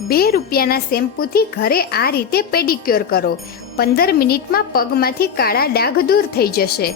₹2 શેમ્પૂથી ઘરે આ રીતે પેડિક્યોર કરો. 15 મિનિટમાં પગમાંથી કાળા ડાઘ દૂર થઈ જશે.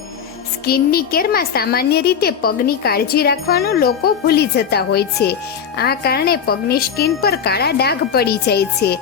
સ્કિનની કેરમાં સામાન્ય રીતે પગની કાળજી રાખવાનું લોકો ભૂલી જતા હોય છે. આ કારણે પગની સ્કિન પર કાળા ડાઘ પડી જાય છે.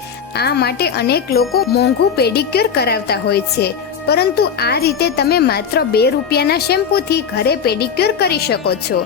આ માટે અનેક લોકો મોંઘું પેડિક્યોર કરાવતા હોય છે. પરંતુ આ રીતે તમે માત્ર ₹2 શેમ્પૂથી ઘરે પેડિક્યોર કરી શકો છો.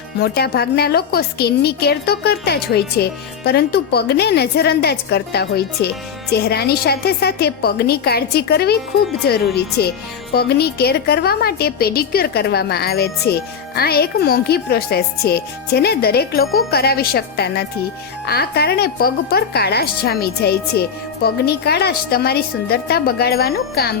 મોટા ભાગના લોકો સ્કિનની કેર તો કરતા જ હોય છે, પરંતુ પગને નજરઅંદાજ કરતા હોય છે. ચહેરાની સાથે સાથે પગની કાળજી કરવી ખૂબ જરૂરી છે. પગની કેર કરવા માટે પેડિક્યોર કરવામાં આવે છે. આ એક મોંઘી પ્રોસેસ છે, જેને દરેક લોકો કરાવી શકતા નથી. આ કારણે પગ પર કાળાશ જામી જાય છે. પગની કાળાશ તમારી સુંદરતા બગાડવાનું કામ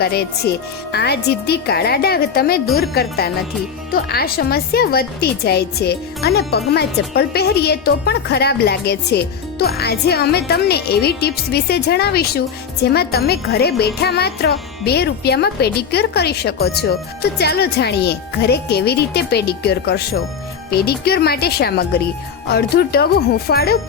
કરે છે. આ જિદ્દી કાળા ડાઘ તમે દૂર કરતા નથી તો આ સમસ્યા વધતી જાય છે અને પગમાં ચપ્પલ પહેરીએ તો પણ ખરાબ લાગે છે. તો આજે અમે તમને એવી ટિપ્સ વિશે જણાવીશું જેમાં તમે ઘરે બેઠા માત્ર ₹2 પેડિક્યોર કરી શકો છો. તો ચાલો જાણીએ ઘરે કેવી રીતે પેડિક્યોર કરશો. પેડિક્યોર માટે સામગ્રી: અડધું ટબ હૂંફાળું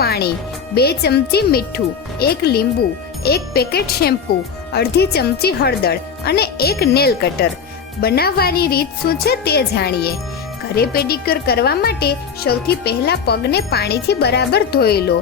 પાણી, 2 ચમચી મીઠું, 1 લીંબુ, 1 પેકેટ શેમ્પૂ, અડધી ચમચી હળદર અને 1 નેલ કટર. બનાવવાની રીત શું છે તે જાણીએ. ઘરે પેડિક્યોર કરવા માટે સૌથી પહેલા પગને પાણીથી બરાબર ધોઈ લો.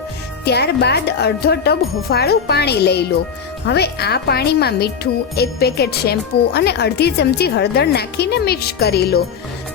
ત્યારબાદ અડધો ટબ હૂંફાળું પાણી લઈ લો. હવે આ પાણીમાં મીઠું, 1 પેકેટ શેમ્પૂ અને અડધી ચમચી હળદર નાખીને મિક્સ કરી લો.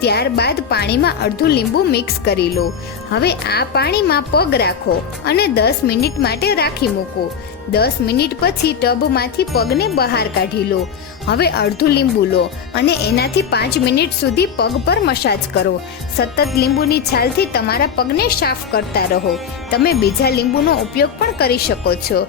ત્યારબાદ પાણીમાં અડધું લીંબુ મિક્સ કરી લો. હવે આ પાણીમાં પગ રાખો અને 10 મિનિટ માટે રાખી મૂકો. 10 મિનિટ પછી ટબમાંથી પગને બહાર કાઢી લો. હવે અડધું લીંબુ લો અને એનાથી 5 મિનિટ સુધી પગ પર મસાજ કરો. સતત લીંબુની છાલથી તમારા પગને સાફ કરતા રહો. તમે બીજા લીંબુનો ઉપયોગ પણ કરી શકો છો.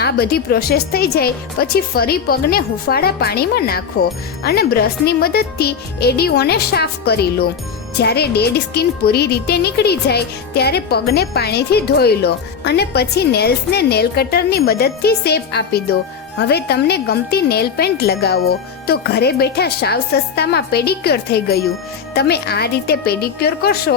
આ બધી પ્રોસેસ થઈ જાય પછી ફરી પગને હૂંફાળા પાણીમાં નાખો અને બ્રશની મદદથી એડીઓને સાફ કરી લો. જ્યારે ડેડ સ્કિન પૂરી રીતે નીકળી જાય ત્યારે પગને પાણીથી ધોઈ લો અને પછી નેલ્સને નેલ કટરની મદદથી શેપ આપી દો. હવે તમને ગમતી નેલ પેન્ટ લગાવો. તો ઘરે બેઠા સાવ સસ્તામાં પેડિક્યોર થઈ ગયું. તમે આ રીતે પેડિક્યોર કરશો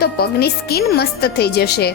તો પગની સ્કિન મસ્ત થઈ જશે.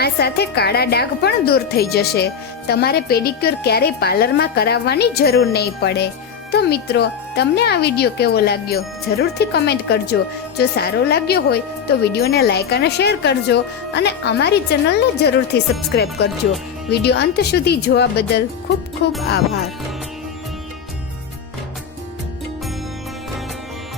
આ સાથે કાળા ડાઘ પણ દૂર થઈ જશે. તમારે પેડિક્યોર ક્યારેય પાર્લરમાં કરાવવાની જરૂર નહીં પડે. તો મિત્રો, તમને આ વિડીયો કેવો લાગ્યો જરૂરથી કમેન્ટ કરજો. જો સારો લાગ્યો હોય તો વિડીયોને લાઈક અને શેર કરજો અને અમારી ચેનલને જરૂરથી સબસ્ક્રાઈબ કરજો. વિડીયો અંત સુધી જોવા બદલ ખૂબ ખૂબ આભાર.